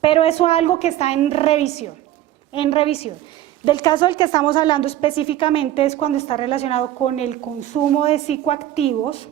pero eso es algo que está en revisión, en revisión. Del caso del que estamos hablando específicamente es cuando está relacionado con el consumo de psicoactivos,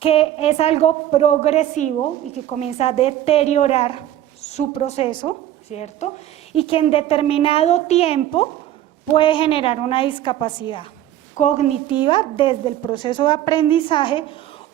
que es algo progresivo y que comienza a deteriorar su proceso, ¿cierto? Y que en determinado tiempo puede generar una discapacidad cognitiva desde el proceso de aprendizaje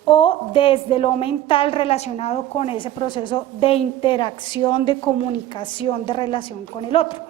o desde lo mental relacionado con ese proceso de interacción, de comunicación, de relación con el otro,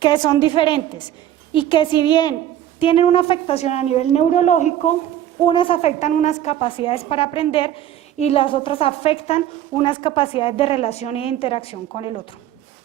que son diferentes y que si bien tienen una afectación a nivel neurológico, unas afectan unas capacidades para aprender y las otras afectan unas capacidades de relación y de interacción con el otro,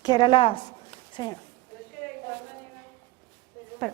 que eran las... Señora. Pero,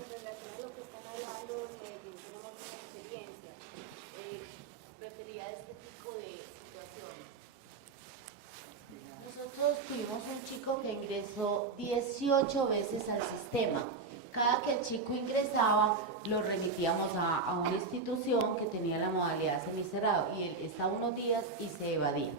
nosotros tuvimos un chico que ingresó 18 veces al sistema. Cada que el chico ingresaba, lo remitíamos a una institución que tenía la modalidad semicerrado y él estaba unos días y se evadía.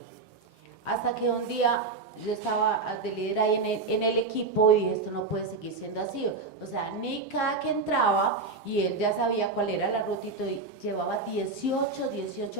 Hasta que un día yo estaba de líder ahí en el equipo y dije, esto no puede seguir siendo así. O sea, ni cada que entraba y él ya sabía cuál era la ruta y llevaba 18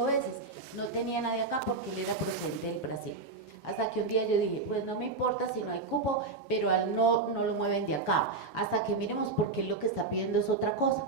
veces. No tenía nadie acá porque él era procedente del Brasil. Hasta que un día yo dije, pues no me importa si no hay cupo, pero al no lo mueven de acá. Hasta que miremos porque él lo que está pidiendo es otra cosa.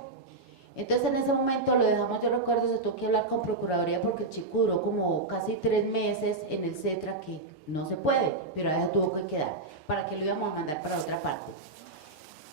Entonces en ese momento lo dejamos, yo recuerdo, se tuvo que hablar con Procuraduría porque el chico duró como casi 3 meses en el CETRA, que no se puede, pero ahí tuvo que quedar, para que lo íbamos a mandar para otra parte.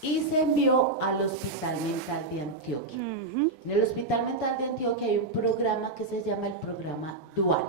Y se envió al Hospital Mental de Antioquia. En el Hospital Mental de Antioquia hay un programa que se llama el programa Dual.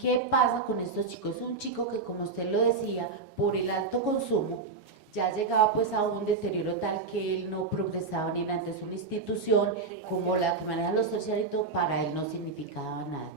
¿Qué pasa con estos chicos? Un chico que, como usted lo decía, por el alto consumo, ya llegaba pues a un deterioro tal que él no progresaba ni antes una institución como la que maneja los terciarios, para él no significaba nada.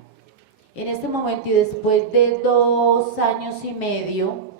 En este momento y después de 2 años y medio,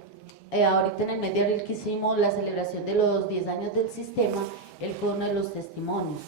ahorita en el mes de abril que hicimos la celebración de los 10 años del sistema, él fue uno de los testimonios.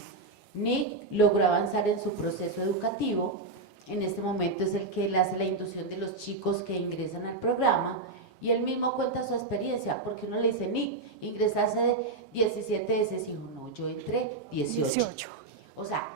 Nick logró avanzar en su proceso educativo. En este momento es el que le hace la inducción de los chicos que ingresan al programa y él mismo cuenta su experiencia, porque uno le dice, Nick, ingresaste 17 veces, y dijo, no, yo entré 18. O sea,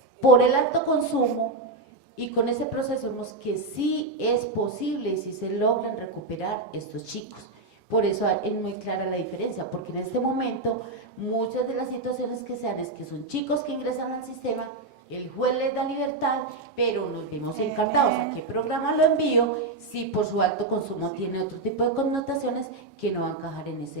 por el alto consumo y con ese proceso vemos que sí es posible y sí se logran recuperar estos chicos. Por eso es muy clara la diferencia, porque en este momento muchas de las situaciones que se dan es que son chicos que ingresan al sistema, el juez les da libertad, pero nos vimos encantados. ¿A qué programa lo envío? Si por su alto consumo tiene otro tipo de connotaciones que no van a encajar en ese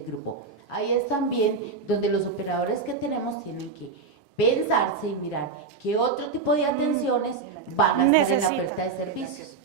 grupo. Ahí es también donde los operadores que tenemos tienen que pensarse y mirar qué otro tipo de atenciones van a estar en la oferta de servicios.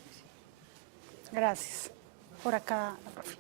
Gracias. Por acá, profe.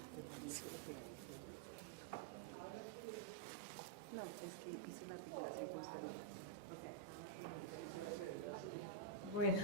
Bueno,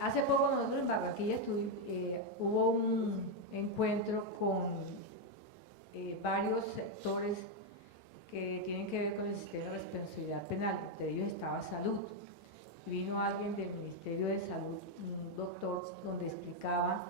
hace poco nosotros en Barranquilla hubo un encuentro con varios sectores que tienen que ver con el sistema de responsabilidad penal, entre ellos estaba salud. Vino alguien del Ministerio de Salud, un doctor, donde explicaba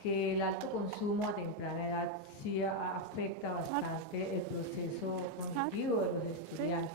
que el alto consumo a temprana edad sí afecta bastante el proceso cognitivo de los estudiantes.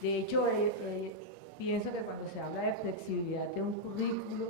De hecho, pienso que cuando se habla de flexibilidad de un currículo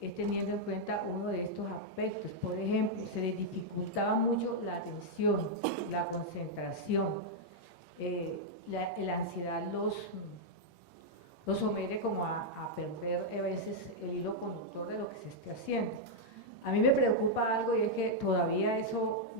es teniendo en cuenta uno de estos aspectos. Por ejemplo, se les dificultaba mucho la atención, la concentración, la ansiedad los somete como a perder a veces el hilo conductor de lo que se esté haciendo. A mí me preocupa algo y es que todavía eso,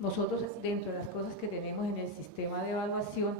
nosotros dentro de las cosas que tenemos en el sistema de evaluación,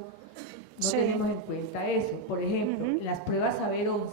no tenemos en cuenta eso. Por ejemplo, las pruebas Saber 11,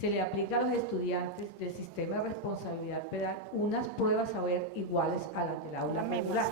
se le aplica a los estudiantes del sistema de responsabilidad penal unas pruebas Saber iguales a las del aula regular.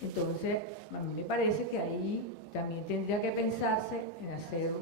Entonces, a mí me parece que ahí también tendría que pensarse en hacer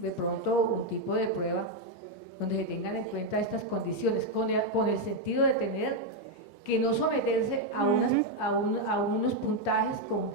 de pronto un tipo de prueba donde se tengan en cuenta estas condiciones, con el sentido de tener que no someterse a unos puntajes con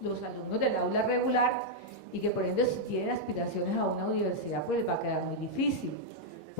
los alumnos del aula regular y que por ende si tienen aspiraciones a una universidad pues les va a quedar muy difícil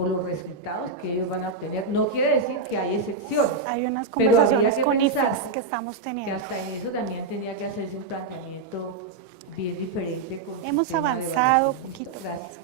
por los resultados que ellos van a obtener. No quiere decir que hay excepciones. Hay unas pero habría conversaciones que con pensar IFEX que estamos que teniendo. hasta en eso también tenía que hacerse un planteamiento bien diferente. Con el Hemos sistema de avanzado evaluación. poquito. Gracias.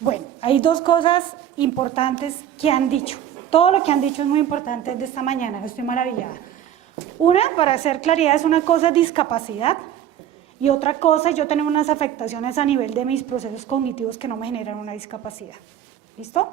Bueno, hay dos cosas importantes que han dicho. Todo lo que han dicho es muy importante de esta mañana, estoy maravillada. Una, para hacer claridad, es una cosa discapacidad y otra cosa, yo tengo unas afectaciones a nivel de mis procesos cognitivos que no me generan una discapacidad. ¿Listo?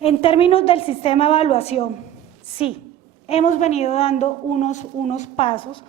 En términos del sistema de evaluación, sí, hemos venido dando unos pasos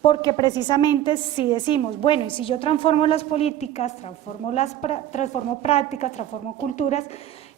porque precisamente si decimos, bueno, y si yo transformo las políticas, transformo prácticas, transformo culturas,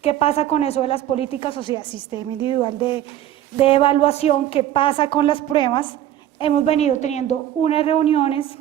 ¿qué pasa con eso de las políticas? O sea, sistema individual de evaluación, ¿qué pasa con las pruebas? Hemos venido teniendo unas reuniones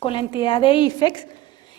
con la entidad de IFEX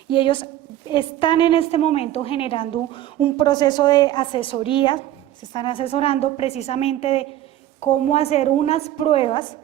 y ellos están en este momento generando un proceso de asesoría, se están asesorando precisamente de cómo hacer unas pruebas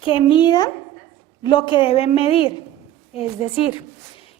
que midan lo que deben medir, es decir,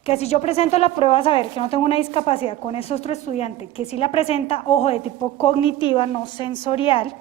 que si yo presento la prueba a saber que no tengo una discapacidad con ese otro estudiante, que sí la presenta, ojo, de tipo cognitiva, no sensorial,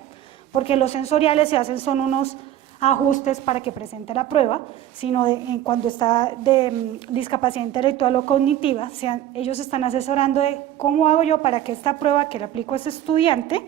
porque los sensoriales se hacen son unos ajustes para que presente la prueba, sino cuando está de discapacidad intelectual o cognitiva, ellos están asesorando de cómo hago yo para que esta prueba que le aplico a ese estudiante,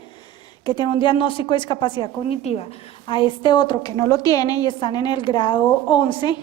que tiene un diagnóstico de discapacidad cognitiva, a este otro que no lo tiene y están en el grado 11,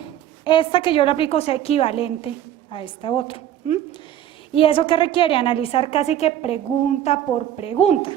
esta que yo le aplico sea equivalente a este otro. ¿Y eso qué requiere? Analizar casi que pregunta por pregunta.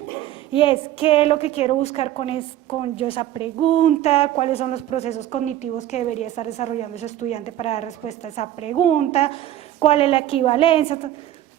Y es, ¿qué es lo que quiero buscar con yo esa pregunta? ¿Cuáles son los procesos cognitivos que debería estar desarrollando ese estudiante para dar respuesta a esa pregunta? ¿Cuál es la equivalencia?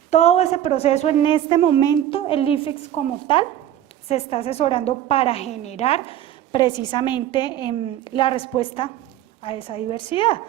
Todo ese proceso en este momento, el IFEX como tal, se está asesorando para generar precisamente la respuesta a esa diversidad.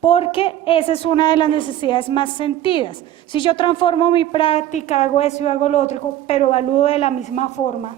Porque esa es una de las necesidades más sentidas. Si yo transformo mi práctica, hago eso y hago lo otro, pero evalúo de la misma forma,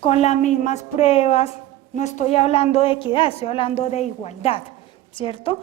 con las mismas pruebas, no estoy hablando de equidad, estoy hablando de igualdad, ¿cierto?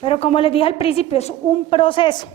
Pero como les dije al principio, es un proceso,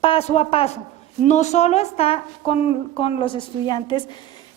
paso a paso. No solo está con los estudiantes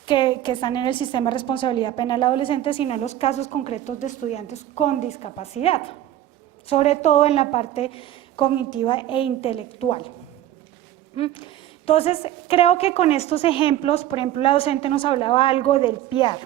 que están en el sistema de responsabilidad penal adolescente, sino en los casos concretos de estudiantes con discapacidad, sobre todo en la parte cognitiva e intelectual. Entonces, creo que con estos ejemplos, por ejemplo, la docente nos hablaba algo del PIAR.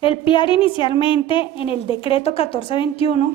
El PIAR inicialmente en el decreto 1421,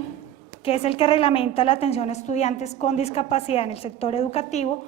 que es el que reglamenta la atención a estudiantes con discapacidad en el sector educativo,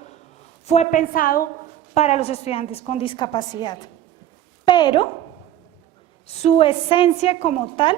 fue pensado para los estudiantes con discapacidad, pero su esencia como tal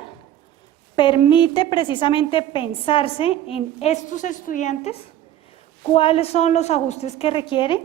permite precisamente pensarse en estos estudiantes, cuáles son los ajustes que requieren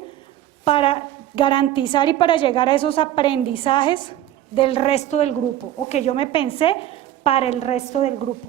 para garantizar y para llegar a esos aprendizajes del resto del grupo, o que yo me pensé para el resto del grupo.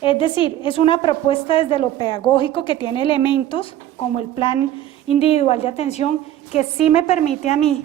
Es decir, es una propuesta desde lo pedagógico que tiene elementos como el plan individual de atención que sí me permite a mí,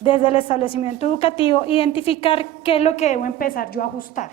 desde el establecimiento educativo, identificar qué es lo que debo empezar yo a ajustar,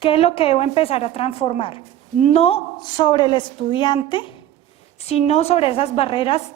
qué es lo que debo empezar a transformar, no sobre el estudiante, sino sobre esas barreras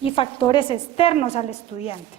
y factores externos al estudiante.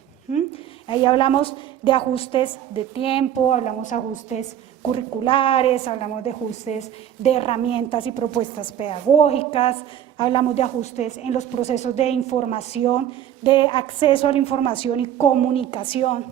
Ahí hablamos de ajustes de tiempo, hablamos de ajustes curriculares, hablamos de ajustes de herramientas y propuestas pedagógicas, hablamos de ajustes en los procesos de información, de acceso a la información y comunicación.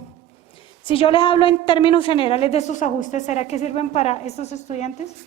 Si yo les hablo en términos generales de estos ajustes, ¿será que sirven para estos estudiantes?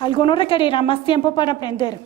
Algunos requerirán más tiempo para aprender,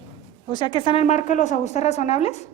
o sea que están en el marco de los ajustes razonables.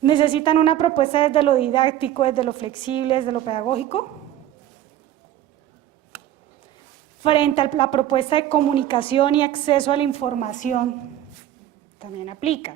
¿Necesitan una propuesta desde lo didáctico, desde lo flexible, desde lo pedagógico? Frente a la propuesta de comunicación y acceso a la información, también aplica.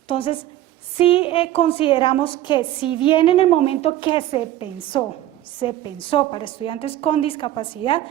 Entonces, sí consideramos que si bien en el momento que se pensó para estudiantes con discapacidad,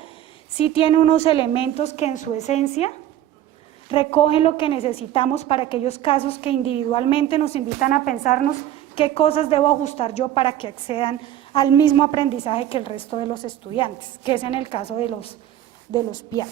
sí tiene unos elementos que en su esencia recogen lo que necesitamos para aquellos casos que individualmente nos invitan a pensarnos qué cosas debo ajustar yo para que accedan al mismo aprendizaje que el resto de los estudiantes, que es en el caso de los PIAR.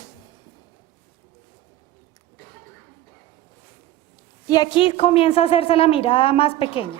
Y aquí comienza a hacerse la mirada más pequeña.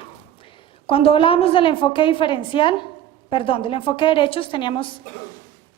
Cuando hablábamos del enfoque diferencial, perdón, del enfoque de derechos, teníamos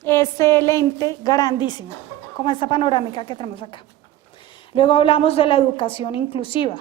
ese lente grandísimo, como esta panorámica que tenemos acá. Luego hablamos de la educación inclusiva.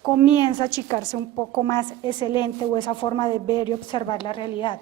Comienza a achicarse un poco más ese lente o esa forma de ver y observar la realidad.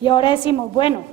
Y ahora decimos, bueno,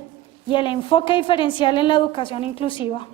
y el enfoque diferencial en la educación inclusiva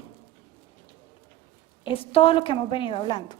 es todo lo que hemos venido hablando.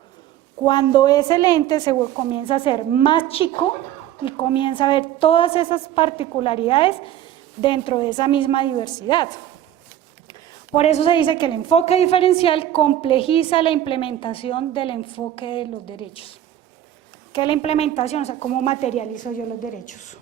Cuando ese lente se comienza a hacer más chico y comienza a ver todas esas particularidades dentro de esa misma diversidad. Por eso se dice que el enfoque diferencial complejiza la implementación del enfoque de los derechos. ¿Qué es la implementación? O sea, ¿cómo materializo yo los derechos?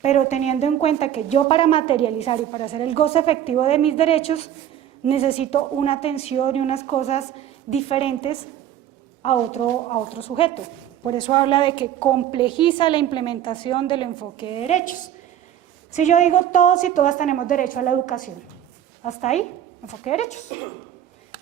Pero teniendo en cuenta que yo para materializar y para hacer el goce efectivo de mis derechos, necesito una atención y unas cosas diferentes a otro sujeto. Por eso habla de que complejiza la implementación del enfoque de derechos. Si yo digo todos y todas tenemos derecho a la educación, hasta ahí, enfoque de derechos.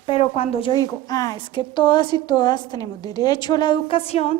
Pero cuando yo digo, es que todas y todas tenemos derecho a la educación,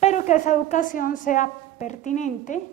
pero que esa educación sea pertinente,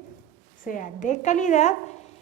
sea de calidad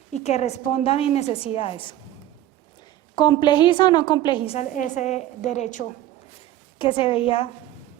y que responda a mis necesidades. ¿Complejiza o no complejiza ese derecho que se veía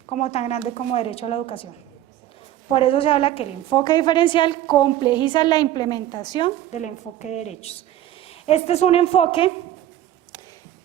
como tan grande como derecho a la educación? Por eso se habla que el enfoque diferencial complejiza la implementación del enfoque de derechos. Este es un enfoque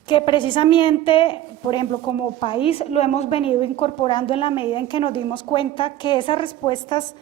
que precisamente, por ejemplo, como país lo hemos venido incorporando en la medida en que nos dimos cuenta que esas respuestas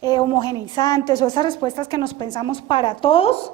homogeneizantes o esas respuestas que nos pensamos para todos,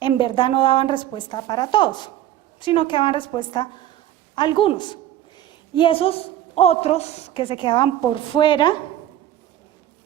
en verdad no daban respuesta para todos, sino que daban respuesta a algunos. Y esos otros que se quedaban por fuera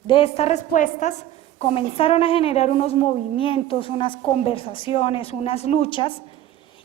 de estas respuestas comenzaron a generar unos movimientos, unas conversaciones, unas luchas,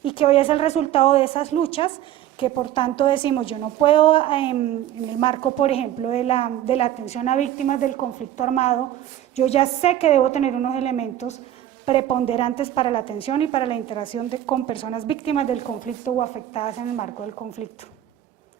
y que hoy es el resultado de esas luchas, que por tanto decimos, yo no puedo, en el marco, por ejemplo, de la atención a víctimas del conflicto armado, yo ya sé que debo tener unos elementos preponderantes para la atención y para la interacción con personas víctimas del conflicto o afectadas en el marco del conflicto.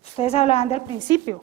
Ustedes hablaban del principio,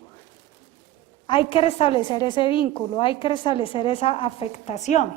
hay que restablecer ese vínculo, hay que restablecer esa afectación.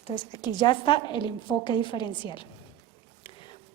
Entonces, aquí ya está el enfoque diferencial.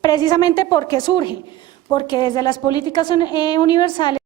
Precisamente, ¿por qué surge? Porque desde las políticas universales